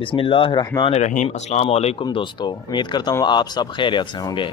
بسم اللہ الرحمن الرحیم۔ السلام علیکم دوستو، امید کرتا ہوں آپ سب خیریت سے ہوں گے۔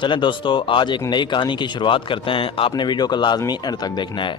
چلیں دوستو، آج ایک نئی کہانی کی شروعات کرتے ہیں۔ آپ نے ویڈیو کو لازمی اینڈ تک دیکھنا ہے۔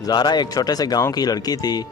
زہرا ایک چھوٹے سے گاؤں کی لڑکی تھی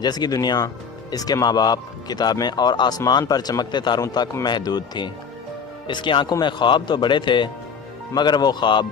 جس کی دنیا اس کے ماں باپ، کتابیں اور آسمان پر چمکتے تاروں تک محدود تھی۔ اس کی آنکھوں میں خواب تو بڑے تھے، مگر وہ خواب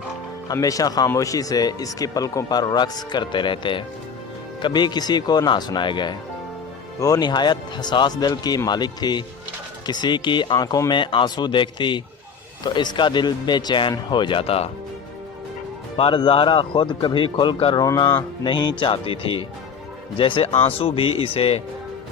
ہمیشہ خاموشی سے اس کی پلکوں پر رقص کرتے رہتے، کبھی کسی کو نہ سنائے گئے۔ وہ نہایت حساس دل کی مالک تھی۔ کسی کی آنکھوں میں آنسو دیکھتی تو اس کا دل بے چین ہو جاتا، پر زہرا خود کبھی کھل کر رونا نہیں چاہتی تھی، جیسے آنسو بھی اسے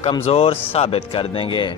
کمزور ثابت کر دیں گے۔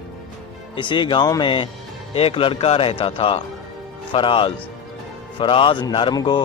اسی گاؤں میں ایک لڑکا رہتا تھا، فراز نرم گو،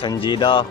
سنجیدہ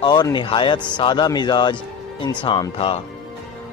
اور نہایت سادہ مزاج انسان تھا۔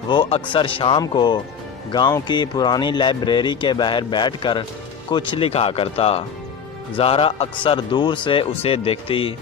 وہ اکثر شام کو گاؤں کی پرانی لائبریری کے باہر بیٹھ کر کچھ لکھا کرتا۔ زہرا اکثر دور سے اسے دیکھتی۔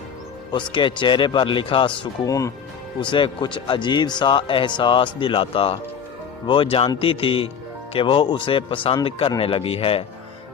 اس کے چہرے پر لکھا سکون اسے کچھ عجیب سا احساس دلاتا۔ وہ جانتی تھی کہ وہ اسے پسند کرنے لگی ہے،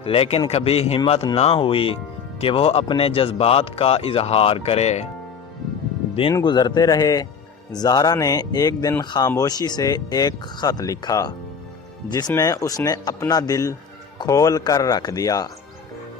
لیکن کبھی ہمت نہ ہوئی کہ وہ اپنے جذبات کا اظہار کرے۔ دن گزرتے رہے۔ زہرا نے ایک دن خاموشی سے ایک خط لکھا جس میں اس نے اپنا دل کھول کر رکھ دیا۔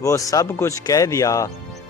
وہ سب کچھ کہہ دیا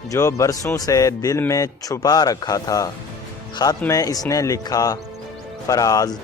جو برسوں سے دل میں چھپا رکھا تھا۔ خط میں اس نے لکھا، فراز،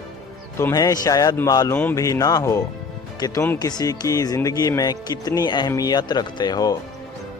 تمہیں شاید معلوم بھی نہ ہو کہ تم کسی کی زندگی میں کتنی اہمیت رکھتے ہو۔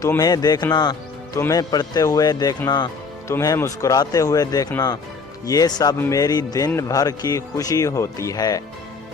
تمہیں دیکھنا، تمہیں پڑھتے ہوئے دیکھنا، تمہیں مسکراتے ہوئے دیکھنا، یہ سب میری دن بھر کی خوشی ہوتی ہے۔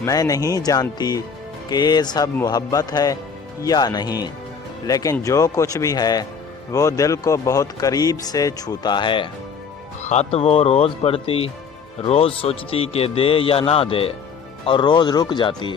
میں نہیں جانتی کہ یہ سب محبت ہے یا نہیں، لیکن جو کچھ بھی ہے وہ دل کو بہت قریب سے چھوتا ہے۔ خط وہ روز پڑھتی، روز سوچتی کہ دے یا نہ دے، اور روز رک جاتی۔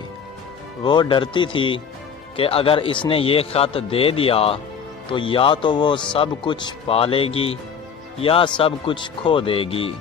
وہ ڈرتی تھی کہ اگر اس نے یہ خط دے دیا تو یا تو وہ سب کچھ پا لے گی یا سب کچھ کھو دے گی،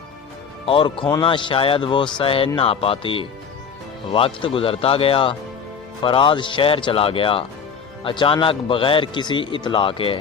اور کھونا شاید وہ سہ نہ پاتی۔ وقت گزرتا گیا۔ فراز شہر چلا گیا، اچانک بغیر کسی اطلاع کے۔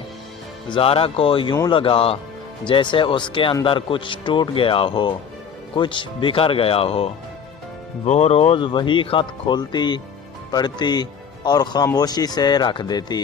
زہرا کو یوں لگا جیسے اس کے اندر کچھ ٹوٹ گیا ہو، کچھ بکھر گیا ہو۔ وہ روز وہی خط کھولتی، پڑھتی اور خاموشی سے رکھ دیتی۔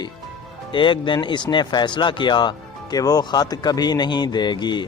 ایک دن اس نے فیصلہ کیا کہ وہ خط کبھی نہیں دے گی۔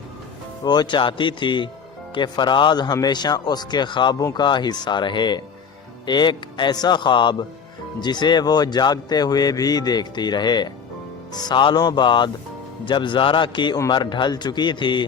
وہ چاہتی تھی کہ فراز ہمیشہ اس کے خوابوں کا حصہ رہے، ایک ایسا خواب جسے وہ جاگتے ہوئے بھی دیکھتی رہے۔ سالوں بعد جب زہرا کی عمر ڈھل چکی تھی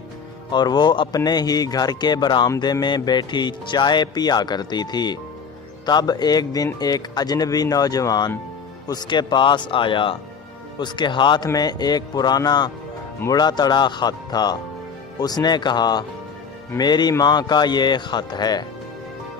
اور وہ اپنے ہی گھر کے برآمدے میں بیٹھی چائے پیا کرتی تھی، تب ایک دن ایک اجنبی نوجوان اس کے پاس آیا۔ اس کے ہاتھ میں ایک پرانا مڑا تڑا خط تھا۔ اس نے کہا، میری ماں کا یہ خط ہے،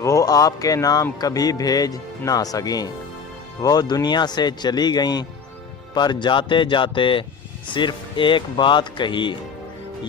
وہ آپ کے نام کبھی بھیج نہ سکیں۔ وہ دنیا سے چلی گئیں، پر جاتے جاتے صرف ایک بات کہی،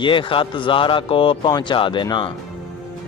یہ خط زہرا کو پہنچا دینا۔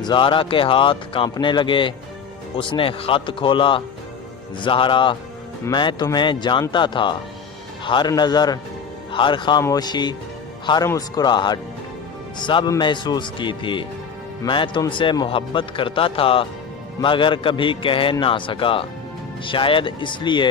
زہرا کے ہاتھ کانپنے لگے۔ اس نے خط کھولا۔ زہرا، میں تمہیں جانتا تھا، ہر نظر، ہر خاموشی، ہر مسکراہٹ، سب محسوس کی تھی۔ میں تم سے محبت کرتا تھا، مگر کبھی کہہ نہ سکا، شاید اس لیے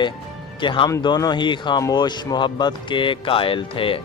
کہ ہم دونوں ہی خاموش محبت کے قائل تھے۔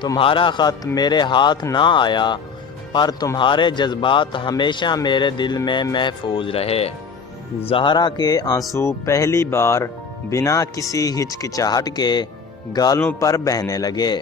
تمہارا خط میرے ہاتھ نہ آیا، پر تمہارے جذبات ہمیشہ میرے دل میں محفوظ رہے۔ زہرا کے آنسو پہلی بار بنا کسی ہچکچاہٹ کے گالوں پر بہنے لگے۔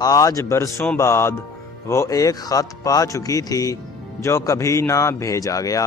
آج برسوں بعد وہ ایک خط پا چکی تھی جو کبھی نہ بھیجا گیا،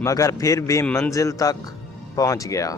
مگر پھر بھی منزل تک پہنچ گیا۔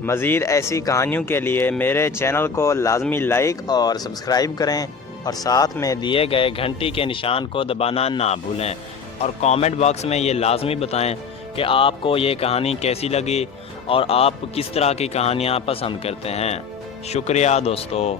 مزید ایسی کہانیوں کے لیے میرے چینل کو لازمی لائک اور سبسکرائب کریں، اور ساتھ میں دیے گئے گھنٹی کے نشان کو دبانا نہ بھولیں، اور کامنٹ باکس میں یہ لازمی بتائیں کہ آپ کو یہ کہانی کیسی لگی اور آپ کس طرح کی کہانیاں پسند کرتے ہیں۔ شکریہ دوستو۔